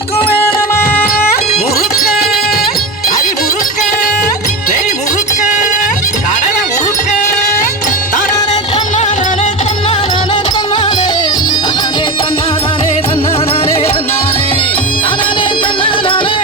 முறுக்கு வேணுமா முறுக்கு அரி முறுக்கு நெய் முறுக்கு கடலை முறுக்கு தன்னானே தன்னானே தன்னானே தன்னானே தன்னானே தன்னானே தன்னானே தன்னானே தன்னானே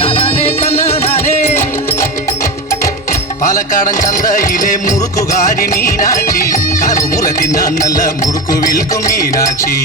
தன்னானே தன்னானே தன்னானே പാലക്കാടൻ ചന്തയിലെ മുറുക്കുകാരി മീനാക്ഷി കറുമുറ തിന്നാൻ നല്ല മുറുക്കു വിൽക്കും മീനാക്ഷി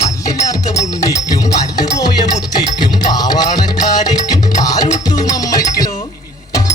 പല്ലില്ലാത്ത ഉണ്ണിക്കും പല്ലുപോയ മുത്തിക്കും പാവാടക്കാരിക്കും പാലൂട്ടും അമ്മയ്ക്കും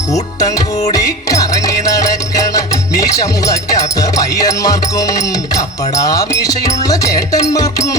കൂട്ടം കൂടി കറങ്ങി നടക്കണ മീശ മുളയ്ക്കാത്ത പയ്യന്മാർക്കും കപ്പടാ മീശയുള്ള ചേട്ടന്മാർക്കും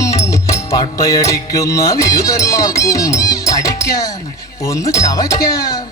പട്ടയടിക്കുന്ന വിരുദ്ധന്മാർക്കും അടിക്കാൻ ഒന്ന് ചവയ്ക്കാൻ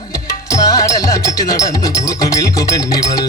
നാടെല്ലാം ചുറ്റി നടന്ന് മുറുക്കു വിൽക്കും പെണ്ണിവൾ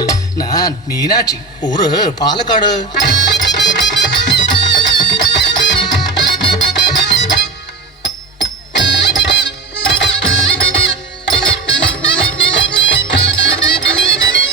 ഞാൻ മീനാക്ഷി ഊറ് പാലക്കാട്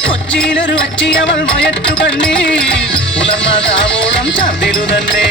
കൊച്ചിയിലൊരു അച്ചിയവൾ മയറ്റുകണ്ണി പുലർന്നാവോളം ചർദിലു തന്നെ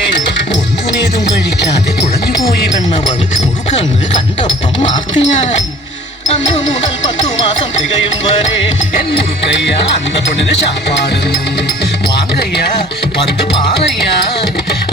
ഒന്നുമേതും കഴിക്കാതെ കുഴഞ്ഞുപോയി പെണ്ണവൾ മുറുക്കങ്ങ് കണ്ടപ്പം മാർത്തി ഞാൻ അന്നു മുതൽ 10 മാസം തികയും വരെ എൻ മുറുക്കയ്യ അന്ന പൊണ്ണിന് ശാപ്പാടുന്നു വാങ്കയ്യ വന്ന് പാറയ്യ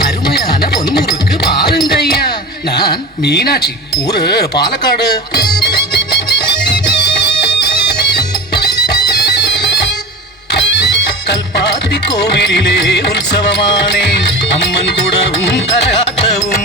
അരുമയാന പൊന്മുറുക്ക് പാറുങ്കയ്യ ഞാൻ മീനാക്ഷി ഊറ് പാലക്കാട് കൽപ്പാത്തി കോവിലിലെ ഉത്സവമാണ് അമ്മൻ കുടവും കരാട്ടവും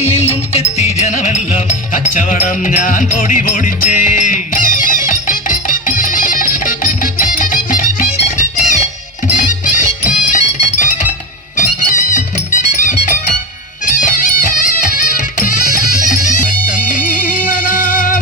നിന്നും എത്തി ജനമെല്ലാം കച്ചവടം ഞാൻ പൊടി പൊടിച്ചേ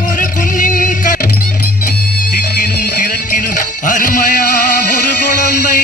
ഒരു കുഞ്ഞിൻ തിക്കിനും തിരക്കിനും അരുമയാ ഒരു കുളന്തൈ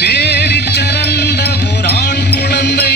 പേടിച്ചരണ്ട ഒരാൺ കുളന്തൈ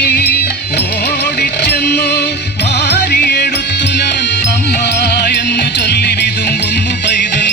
ഓടിച്ചെന്നു മാരിയെടുത്തു ഞാൻ അമ്മ എന്ന് ചൊല്ലി വിതുമ്പുന്നു പൈതൽ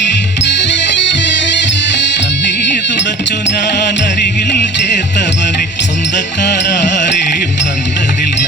കണ്ണീർ തുടച്ചു ഞാൻ അരികിൽ ചേർത്തവനെ സ്വന്തക്കാരെയും കണ്ടതില്ല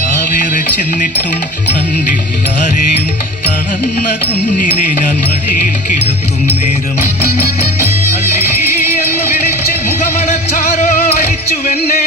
രാവേറെ ചെന്നിട്ടും കണ്ടില്ലാരെയും തളർന്ന കുഞ്ഞിനെ ഞാൻ മടിയിൽ കിടത്തും നേരം മുഖമടച്ചാരോ അടിച്ചുവെന്നെ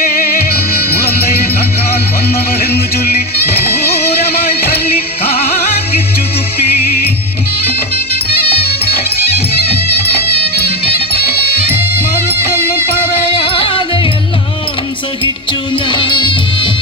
കുളന്തയെ കക്കാൻ വന്നവളെന്നു ചൊല്ലി ക്രൂരമായി തല്ലി കാക്കിച്ചു തുപ്പി മറുത്തൊന്നും പറയാതെ എല്ലാം സഹിച്ചു ഞാൻ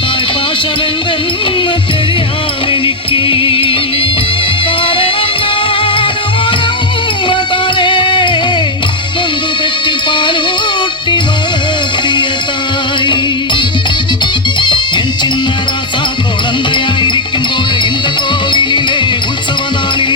തായ്പാശമെന്തെന്ന് தெரியாമെനിക്ക് കുളന്തയായിരിക്കുമ്പോൾ இந்த കോവിലിലെ ഉത്സവനാളിൽ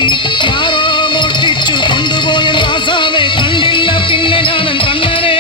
ആരോ മോഷ്ടിച്ചു കൊണ്ടുപോയ രാസാവെ കണ്ടില്ല പിന്നെ ഞാനൻ കണ്ണനെ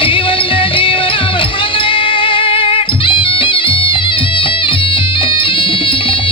ജീവന്റെ ജീവനാവൻ കുളന്തേ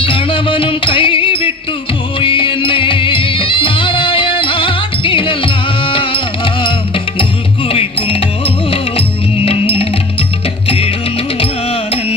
കണവനും കൈവിട്ടു പോയി എന്നെ നാടായ നാട്ടിലെല്ലാം മുറുക്കു വിൽക്കുമ്പോഴും തേടുന്നു ഞാനൻ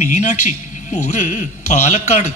മീനാക്ഷി ഊര് പാലക്കാട്.